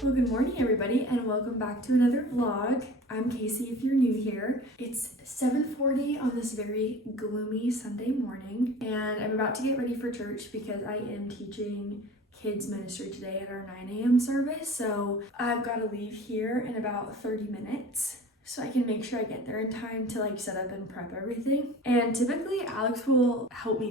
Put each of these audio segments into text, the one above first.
Well, good morning everybody and welcome back to another vlog. I'm Casey if you're new here. It's 7:40 on this very gloomy Sunday morning and I'm about to get ready for church because I am teaching kids ministry today at our 9 a.m. service. So I've got to leave here in about 30 minutes so I can make sure I get there in time to set up and prep everything. And typically Alex will help me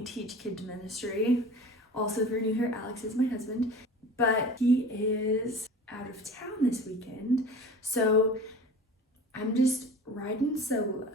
teach kids ministry. Also, if you're new here, Alex is my husband, but he is out of town this weekend, so I'm just riding solo.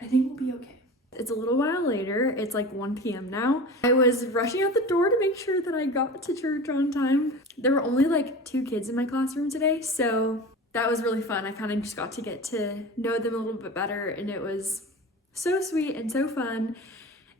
I think we'll be okay. It's a little while later. It's like 1 p.m. now. I was rushing out the door to make sure that I got to church on time. There were only 2 kids in my classroom today, so that was really fun. I kind of just got to get to know them a little bit better, and it was so sweet and so fun.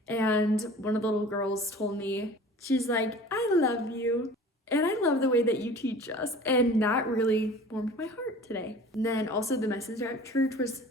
And one of the little girls told me, she's like, "I love you. And I love the way that you teach us." And that really warmed my heart today. And then also the message at church was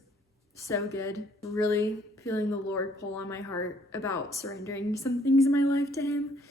so good. Really feeling the Lord pull on my heart about surrendering some things in my life to Him.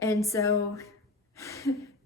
And so,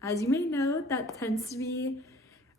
as you may know, that tends to be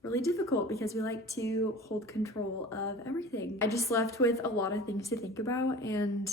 really difficult because we like to hold control of everything. I just left with a lot of things to think about and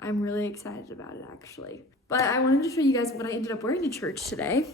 I'm really excited about it actually. But I wanted to show you guys what I ended up wearing to church today.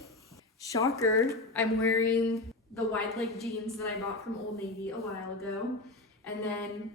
Shocker, I'm wearing the wide leg jeans that I bought from Old Navy a while ago. And then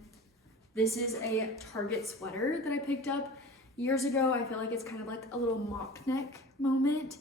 this is a Target sweater that I picked up years ago. I feel like it's kind of like a little mock neck moment.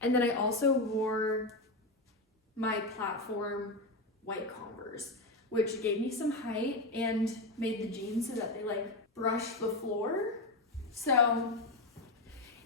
And then I also wore my platform white Converse, which gave me some height and made the jeans so that they brush the floor. So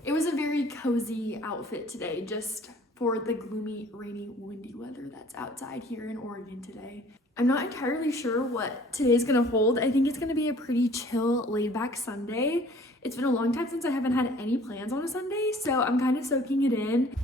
it was a very cozy outfit today, just for the gloomy, rainy, windy weather that's outside here in Oregon today. I'm not entirely sure what today's gonna hold. I think it's gonna be a pretty chill, laid-back Sunday. It's been a long time since I haven't had any plans on a Sunday, so I'm kind of soaking it in.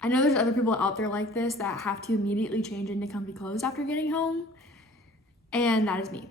I know there's other people out there like this that have to immediately change into comfy clothes after getting home. And that is me.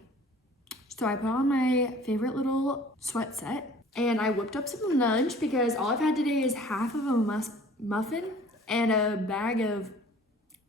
So I put on my favorite little sweat set and I whipped up some lunch because all I've had today is half of a muffin and a bag of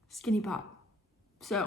Skinny Pop. So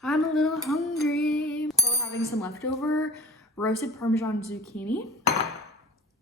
I'm a little hungry. So we're having some leftover roasted Parmesan zucchini,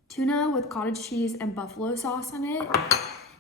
tuna with cottage cheese and buffalo sauce on it.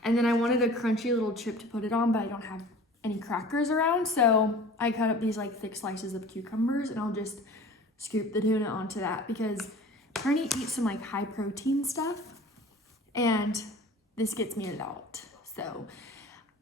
And then I wanted a crunchy little chip to put it on, but I don't have any crackers around, so I cut up these thick slices of cucumbers and I'll just scoop the tuna onto that because I'm trying to eat some high protein stuff and this gets me a lot. So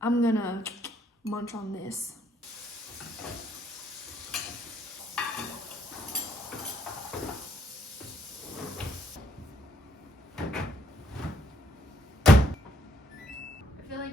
I'm gonna munch on this.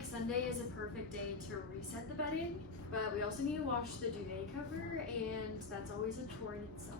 Sunday is a perfect day to reset the bedding, but we also need to wash the duvet cover, and that's always a chore in itself.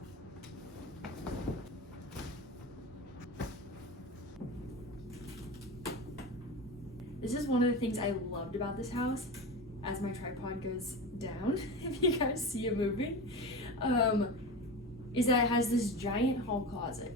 This is one of the things I loved about this house, as my tripod goes down, if you guys see it moving, is that it has this giant hall closet,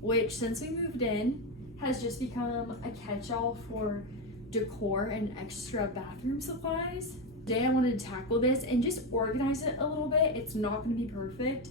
which since we moved in, has just become a catch-all for decor and extra bathroom supplies. Today I wanted to tackle this and just organize it a little bit. It's not going to be perfect,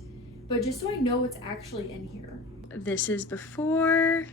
but just so I know what's actually in here. This is before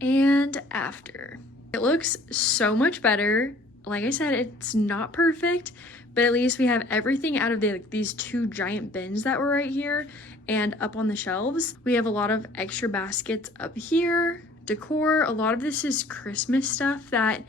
and after. It looks so much better. Like I said, it's not perfect, but at least we have everything out of these 2 giant bins that were right here and up on the shelves. We have a lot of extra baskets up here. Decor, a lot of this is Christmas stuff that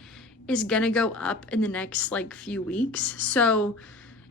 is gonna go up in the next few weeks, so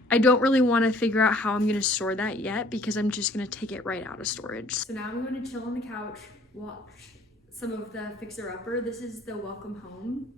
I don't really want to figure out how I'm gonna store that yet because I'm just gonna take it right out of storage. So now I'm gonna chill on the couch, watch some of the Fixer Upper. This is the Welcome Home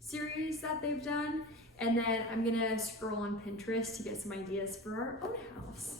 series that they've done, and then I'm gonna scroll on Pinterest to get some ideas for our own house.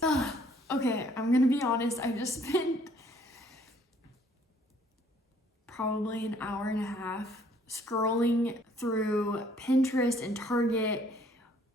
Okay, I'm gonna be honest, I just spent probably an hour and a half scrolling through Pinterest and Target,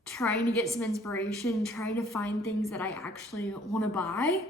trying to get some inspiration, trying to find things that I actually want to buy.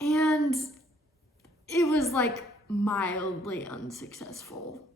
And was like mildly unsuccessful.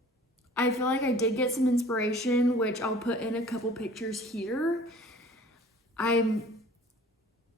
I feel like I did get some inspiration, which I'll put in a couple pictures here. I'm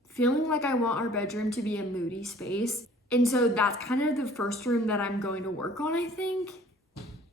feeling like I want our bedroom to be a moody space. And so that's kind of the first room that I'm going to work on, I think.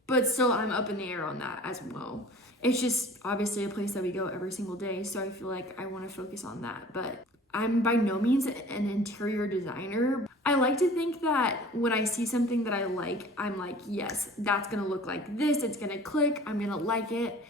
But still, I'm up in the air on that as well. It's just obviously a place that we go every single day. So I feel like I want to focus on that. But I'm by no means an interior designer. I like to think that when I see something that I like, I'm like, yes, that's gonna look like this, it's gonna click, I'm gonna like it.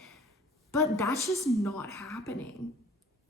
But that's just not happening.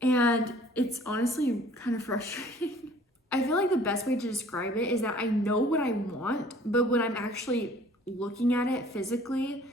And it's honestly kind of frustrating. I feel like the best way to describe it is that I know what I want, but when I'm actually looking at it physically,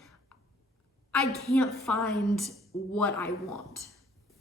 I can't find what I want.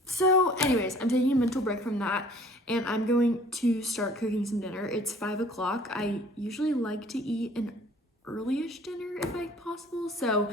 So anyways, I'm taking a mental break from that and I'm going to start cooking some dinner. It's 5 o'clock. I usually like to eat an early-ish dinner if possible. So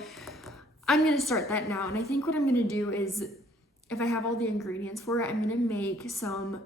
I'm gonna start that now. And I think what I'm gonna do is, if I have all the ingredients for it, I'm gonna make some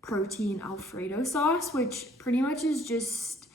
protein Alfredo sauce, which pretty much is just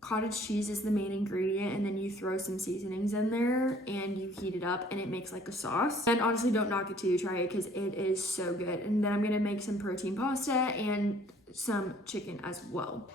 cottage cheese is the main ingredient, and then you throw some seasonings in there and you heat it up and it makes like a sauce. And honestly, don't knock it till you try it because it is so good. And then I'm gonna make some protein pasta and some chicken as well.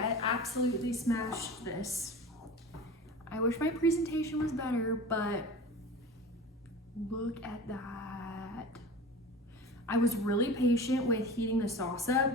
I absolutely smashed this. I wish my presentation was better, but look at that. I was really patient with heating the sauce up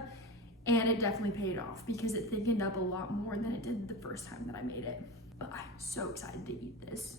and it definitely paid off because it thickened up a lot more than it did the first time that I made it. But I'm so excited to eat this.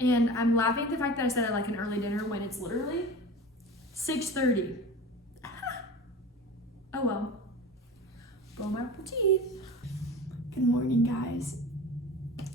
And I'm laughing at the fact that I said I like an early dinner when it's literally 6:30. Oh well. Bon appetit. Good morning, guys.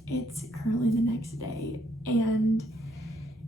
It's currently the next day and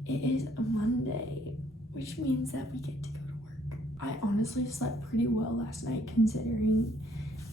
it is a Monday, which means that we get to go to work. I honestly slept pretty well last night considering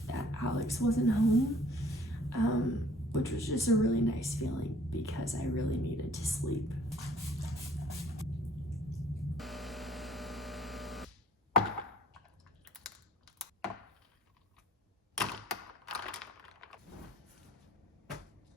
that Alex wasn't home, which was just a really nice feeling because I really needed to sleep.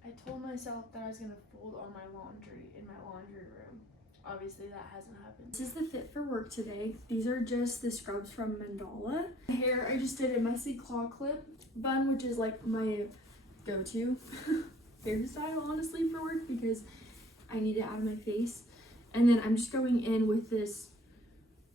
I told myself that I was gonna fold all my laundry in my laundry room. Obviously that hasn't happened. This is the fit for work today. These are just the scrubs from Mandala. Hair, I just did a messy claw clip bun, which is like my go-to hairstyle honestly for work because I need it out of my face. And then I'm just going in with this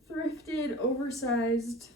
thrifted, oversized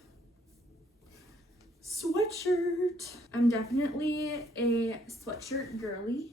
sweatshirt. I'm definitely a sweatshirt girly.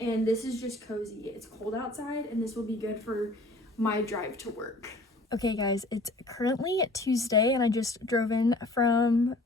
And this is just cozy. It's cold outside and this will be good for my drive to work. Okay guys, it's currently Tuesday and I just drove in from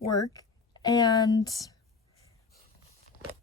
work and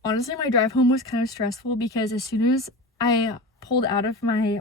honestly my drive home was kind of stressful because as soon as I pulled out of my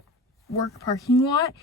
work parking lot,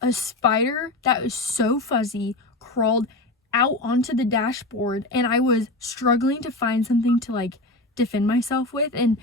a spider that was so fuzzy crawled out onto the dashboard and I was struggling to find something to like defend myself with. And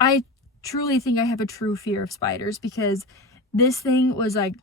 I truly think I have a true fear of spiders because this thing was like,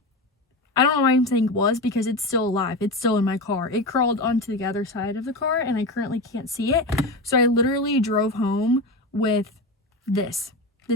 I don't know why I'm saying was because it's still alive. It's still in my car. It crawled onto the other side of the car and I currently can't see it. So I literally drove home with this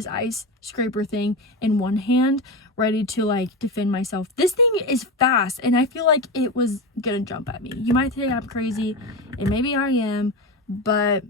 ice scraper thing in one hand, ready to like defend myself. This thing is fast and I feel like it was gonna jump at me. You might think I'm crazy and maybe I am, but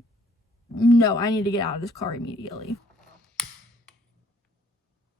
no, I need to get out of this car immediately.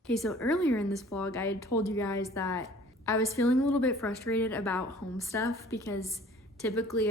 Okay, so earlier in this vlog, I had told you guys that I was feeling a little bit frustrated about home stuff because typically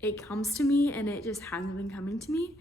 it comes to me and it just hasn't been coming to me.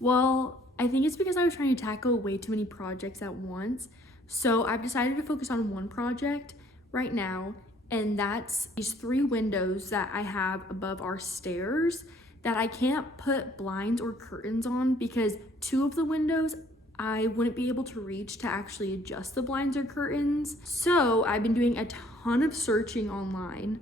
Well, I think it's because I was trying to tackle way too many projects at once. So I've decided to focus on one project right now, and that's these 3 windows that I have above our stairs that I can't put blinds or curtains on because 2 of the windows I wouldn't be able to reach to actually adjust the blinds or curtains. So I've been doing a ton of searching online,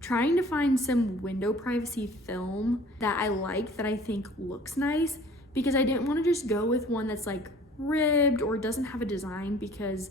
trying to find some window privacy film that I like, that I think looks nice, because I didn't want to just go with one that's like ribbed or doesn't have a design, because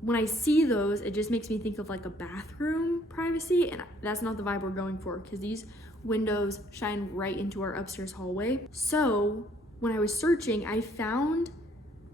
when I see those, it just makes me think of like a bathroom privacy, and that's not the vibe we're going for, because these windows shine right into our upstairs hallway. So when I was searching, I found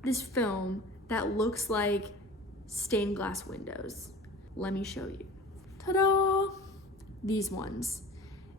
this film that looks like stained glass windows. Let me show you. Ta-da! These ones.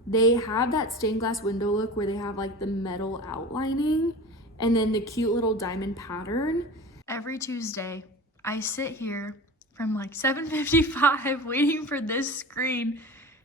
They have that stained glass window look where they have like the metal outlining and then the cute little diamond pattern. Every Tuesday, I sit here from like 7:55 waiting for this screen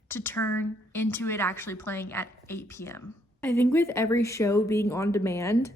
to turn into it actually playing at 8 p.m. I think with every show being on demand,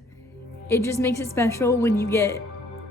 it just makes it special when you get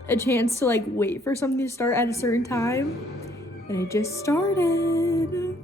a chance to like wait for something to start at a certain time. And it just started.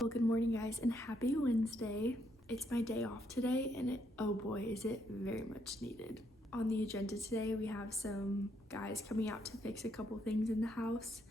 Well, good morning guys, and happy Wednesday. It's my day off today, and oh boy, is it very much needed. On the agenda today, we have some guys coming out to fix a couple things in the house,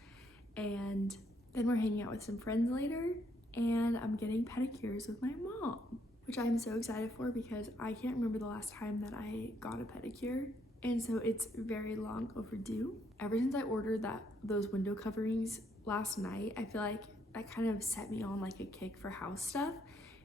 and then we're hanging out with some friends later, and I'm getting pedicures with my mom, which I'm so excited for because I can't remember the last time that I got a pedicure, and so it's very long overdue. Ever since I ordered those window coverings last night, I feel like that kind of set me on like a kick for house stuff,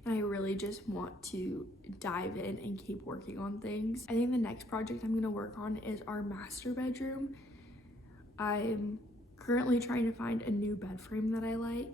and I really just want to dive in and keep working on things. I think the next project I'm gonna work on is our master bedroom. I'm currently trying to find a new bed frame that I like,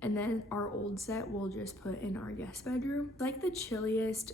and then our old set we'll just put in our guest bedroom. It's like the chilliest,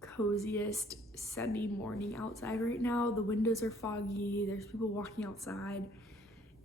coziest sunny morning outside right now. The windows are foggy, there's people walking outside,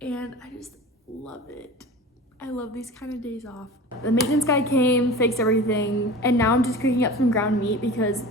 and I just love it. I love these kind of days off. The maintenance guy came, fixed everything, and now I'm just cooking up some ground meat because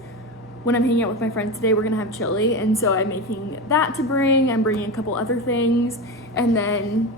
when I'm hanging out with my friends today, we're gonna have chili, and so I'm making that to bring. I'm bringing a couple other things, and then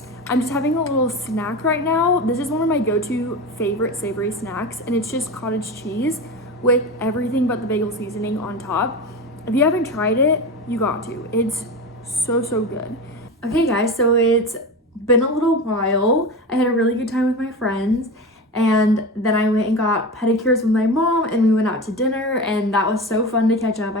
I'm just having a little snack right now. This is one of my go-to favorite savory snacks, and it's just cottage cheese with everything but the bagel seasoning on top. If you haven't tried it, you got to. It's so good. Okay guys, so it's been a little while. I had a really good time with my friends, and then I went and got pedicures with my mom, and we went out to dinner, and that was so fun to catch up. I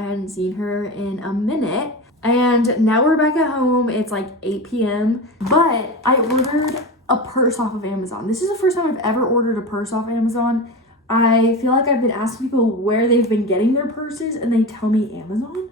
hadn't seen her in a minute, and now we're back at home. It's like 8 p.m. but I ordered a purse off of Amazon. This is the first time I've ever ordered a purse off Amazon. I feel like I've been asking people where they've been getting their purses, and they tell me Amazon.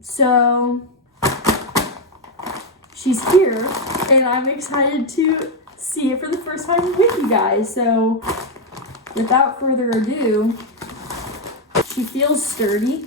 So she's here, and I'm excited to see it for the first time with you guys. So without further ado, she feels sturdy.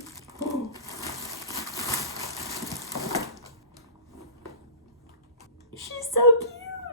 She's so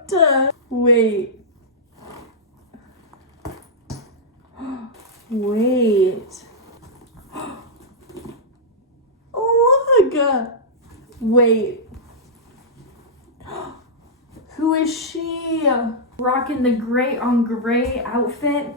cute. Wait. Wait. Look. Wait. Who is she? Rocking the gray on gray outfit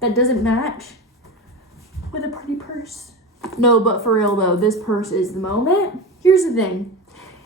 that doesn't match with a pretty purse. No, but for real though, this purse is the moment. Here's the thing,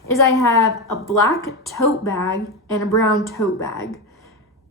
is I have a black tote bag and a brown tote bag.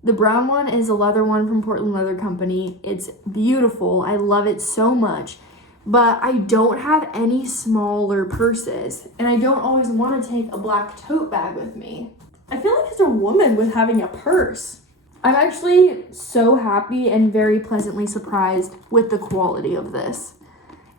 The brown one is a leather one from Portland Leather Company. It's beautiful. I love it so much. But I don't have any smaller purses, and I don't always want to take a black tote bag with me. I feel like it's a woman with having a purse. I'm actually so happy and very pleasantly surprised with the quality of this.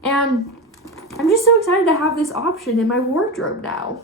And I'm just so excited to have this option in my wardrobe now.